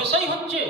পেশাই হচ্ছে।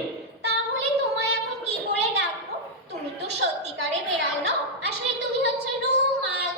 তাহলে তোমায় এখন কি করে ডাকবো? তুমি তো সত্যিকারে বেড়াল নও, আসলে তুমি হচ্ছে রুমাল।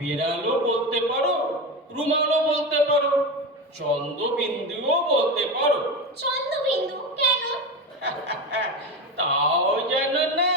বিড়ালও বলতে পারো, রুমালও বলতে পারো, চন্দ্রবিন্দুও বলতে পারো। চন্দ্রবিন্দু কেন? তাও জানো না?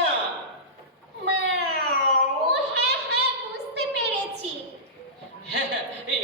ও হ্যাঁ হ্যাঁ, বুঝতে পেরেছি।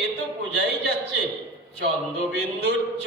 এ তো বোঝাই যাচ্ছে। চন্দ্রবিন্দুর চ,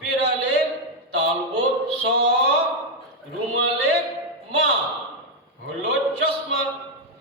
বিড়ালের তালবত স, রুমালের মা, হলো চশমা।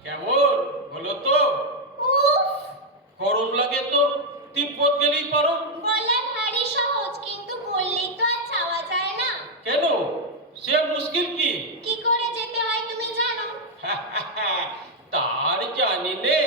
কেমন হলো তো? উফ, গরম লাগে তো তিব্বত গেলেই পারো। বলা ভারী সহজ, কিন্তু বললেই তো আর চাওয়া যায় না। কেন, সে মুশকিল কি? কি করে যেতে হয় তুমি জানো? তার জানি নে।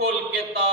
কলকাতা,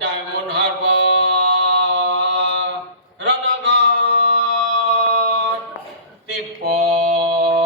ডায়মন্ড হারবার, রানাঘাট, তিব্বত,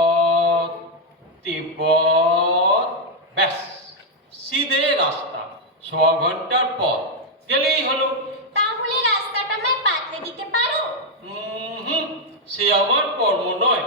তিব্বত, ব্যাস সিধে রাস্তা। 6 ঘন্টার পথ গেলেই হলো। তাহলে রাস্তাটা আমায় পাতলে দিতে পারো? সে আমার কর্ম নয়।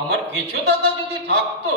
আমার গেছো দাদা যদি থাকতো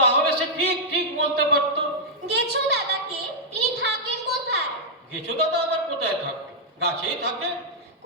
তাহলে সে ঠিক ঠিক বলতে পারতো। গেছো দাদাকে? তিনি থাকেন কোথায়? গেছো দাদা আবার কোথায় থাকবে? গাছেই থাকে।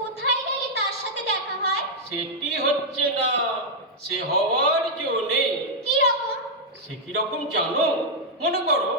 কোথায় গেলে তার সাথে দেখা হয়? সেটি হচ্ছে না, সে হওয়ার জো নেই। কি রকম? সে কিরকম জানো? মনে করো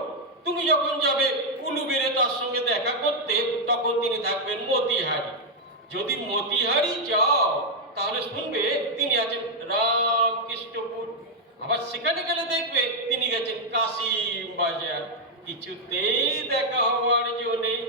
তুমি যখন যাবে উলুবেড়ে তার সঙ্গে দেখা করতে, তখন তিনি থাকবেন মতিহারি। যদি মতিহারি যাও তাহলে শুনবে তিনি আছেন রামকৃষ্ণপুর। আবার সেখানে গেলে দেখবে তিনি গেছেন কাশিম বাজার। কিছুতেই দেখা হওয়ার জো নেই।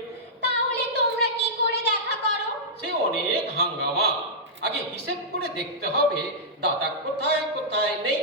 তাহলে তোমরা কি করে দেখা করো? সে অনেক হাঙ্গামা। আগে হিসেব করে দেখতে হবে দাদা কোথায় কোথায় নেই।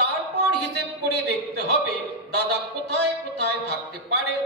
তারপর হিসেব করে দেখতে হবে দাদা কোথায় কোথায় থাকতে পারে।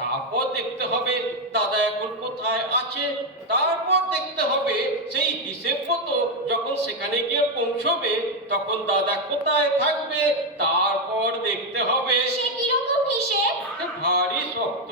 তারপর দেখতে হবে দাদা এখন কোথায় আছে। তারপর দেখতে হবে সেই হিসেব মতো যখন সেখানে গিয়ে পৌঁছবে তখন দাদা কোথায় থাকবে। তারপর দেখতে হবে। সে কিরকম হিসেব? ভারী শক্ত,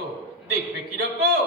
দেখবে কিরকম।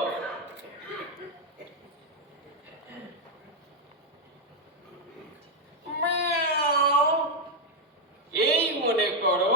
এই মনে করো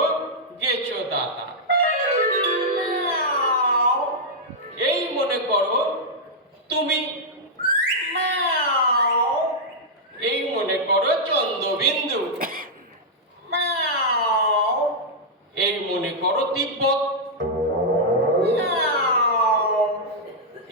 গেছো দাদা। এই মনে করো তুমি। এই মনে করো চন্দ্রবিন্দু। এই মনে করো তিব্বত।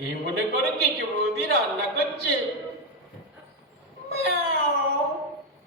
এই মনে করো কিছু বৌদি রান্না করছে।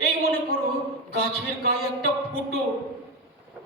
এই মনে করো গাছের গায়ে একটা ফুটো।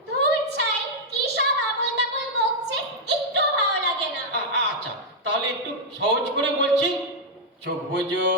ধুর ছাই, কি সব আবোল তাবোল বকছে, একটু ভালো লাগে না। আচ্ছা তাহলে একটু সহজ করে বলছি। চোখ বোঝো,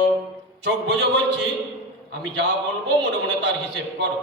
চোখ বোঝো বলছি। আমি যা বলবো মনে মনে তার হিসেব করো।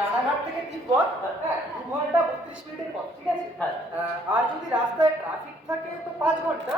রানাঘাট থেকে তিব্বত 2 ঘন্টা 32 মিনিটের পথ, ঠিক আছে? আর যদি রাস্তায় ট্রাফিক থাকে তো 5 ঘন্টা।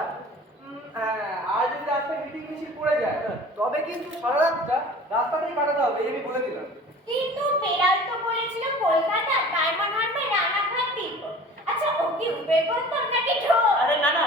আর যদি রাস্তায় মিটিং মিছিল পড়ে যায় তবে কিন্তু সারা রাতটা রাস্তাতেই কাটাতে হবে, এই আমি বলে দিলাম। কিন্তু বেড়াল তো বলেছিল কলকাতা, ডায়মন্ড হারবার, রানাঘাট, তিব্বত। আচ্ছা ও কি উবের করতাম নাকি ঢোল? আরে না না,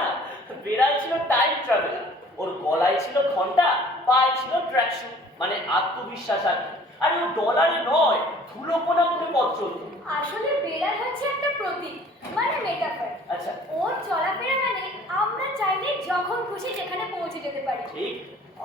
বেড়াল ছিল টাইম ট্রাভেলার। ওর গলায় ছিল ঘন্টা, পায়ে ছিল ট্র্যাকশু, মানে আত্মবিশ্বাস আর কি। আর ও ডলারে নয়, ধুলোপনা করে পথ চলতো। আসলে বেড়াল হচ্ছে একটা প্রতীক, মানে মেটাফর। আচ্ছা ওর চলাফেরা মানে আমরা চাইলে যখন খুশি যেখানে পৌঁছে যেতে পারি। ঠিক।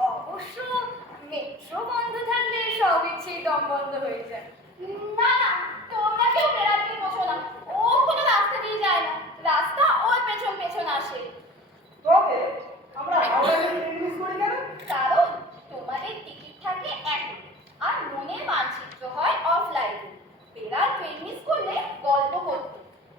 অবশ্য মেট্রো বন্ধ থাকলে সব ইচ্ছেই দম বন্ধ হয়ে যায়। না না, তোমরা কেউ বেড়ালকে বোঝো না, ও কোনো রাস্তা দিয়ে যায় না, রাস্তা ওর পেছন পেছন আসে। তবে আমরা হাওড়া ট্রেন মিস করি কেন? কারণ তোমাদের টিকিট থাকে এক, আর মনে মানচিত্র হয় অফলাইন। বেড়াল ট্রেন মিস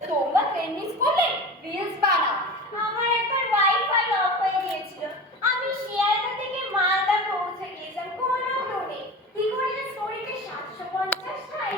তোমরা ট্রেন মিস করলে রিলস বানাও। আমার একবার ওয়াইফাই অফ হয়ে গিয়েছিল, আমি শিয়ালদা থেকে মালদা পৌঁছে গিয়েছিলাম কোনো ক্লু কি করে স্টোরিতে 750 টাই।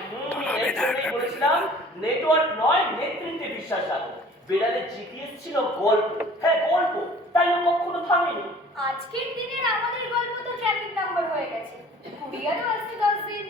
এর জন্যই বলেছিলাম নেটওয়ার্ক নয়, নেতৃত্বে বিশ্বাস রাখো। বিড়ালের জিপিএস ছিল গল্প, হ্যাঁ গল্প, তাই ও কখনো থামেনি। আজকের দিনের আমাদের গল্প তো ট্র্যাফিক নাম্বার হয়ে গেছে, ঘুরে গেল আজকে 10 দিন,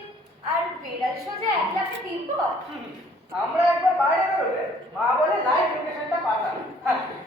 আর বেড়াল সোজা 1 লাখে 3 পথ। আমরা একবার বাইরে বেরোলে মা বলে লাইভ লোকেশনটা পাঠান।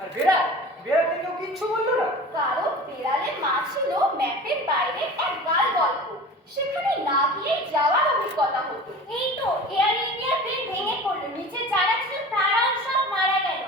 আর বেড়াল বেড়াল কেউ কিচ্ছু বললো না। কারণ বেড়ালের মা ছিল ম্যাপের বাইরে এক গাল গল্প, সেখানে না গিয়ে যাওয়ার অভিজ্ঞতা হতো। এই তো এয়ার ইন্ডিয়া প্লেন ভেঙে পড়লো, নিচে যারা ছিল তারাও সব মারা গেল।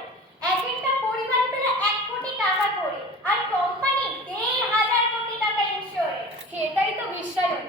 এক একটা পরিবার পেল 1 কোটি টাকা করে, আর কোম্পানি 1,500 কোটি টাকা ইন্স্যুরেন্স। সেটাই তো বিশ্বায়ন,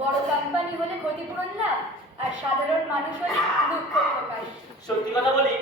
বড় কোম্পানি হলে ক্ষতিপূরণ লাভ, আর সাধারণ মানুষ হলে দুঃখ পায়। সত্যি কথা বলি,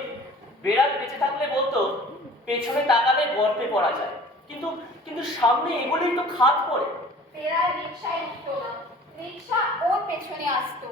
বেড়াল বেঁচে থাকলে বলতো পেছনে তাকালে গর্তে পড়া যায়, কিন্তু কিন্তু সামনে এগোলেই তো খাদ পড়ে। বেড়াল রিক্সায় উঠতো না, রিক্সা ওর পেছনে আসতো।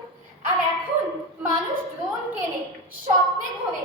আর এখন মানুষ ড্রোন কেনে, স্বপ্নে ঘোরে,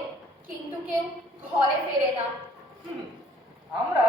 কিন্তু কেউ ঘরে ফেরে না। আমরা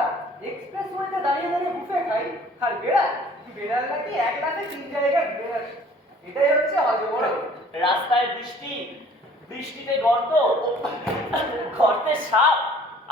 এক্সপ্রেস ওয়েতে দাঁড়িয়ে দাঁড়িয়ে বুফে খাই, আর বেড়াল বেড়াল নাকি 1 লাখে 3 জায়গায় ঘুরে আসে। এটাই হচ্ছে অজগর। রাস্তায় বৃষ্টি, বৃষ্টিতে গর্ত, গর্তে সাপ,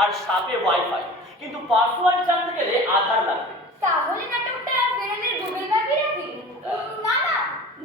আর সাপে ওয়াইফাই, কিন্তু পাসওয়ার্ড জানতে গেলে আধার লাগবে। তাহলে নাটকটা বেড়ালের গুগল ম্যাপে রাখি। না না,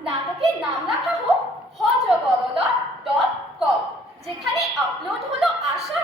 নাটকের নাম রাখা হোক হজবরদত.com, যেখানে আপলোড হলো আশা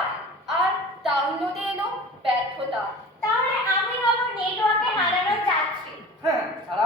আর ডাউনলোডে এলো ব্যর্থতা। তাহলে আমি হব নেটওয়ার্কে হারানো যাচ্ছি। হ্যাঁ, আর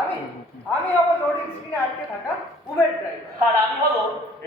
আমি হব লোডিং স্ক্রিনে আটকে থাকা উবের ড্রাইভার। আর আমি হব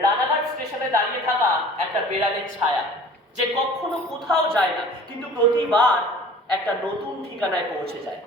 রানাঘাট স্টেশনে দাঁড়িয়ে থাকা একটা বেড়ালের ছায়া, যে কখনো কোথাও যায় না, কিন্তু প্রতিবার একটা নতুন ঠিকানায় পৌঁছে যায়।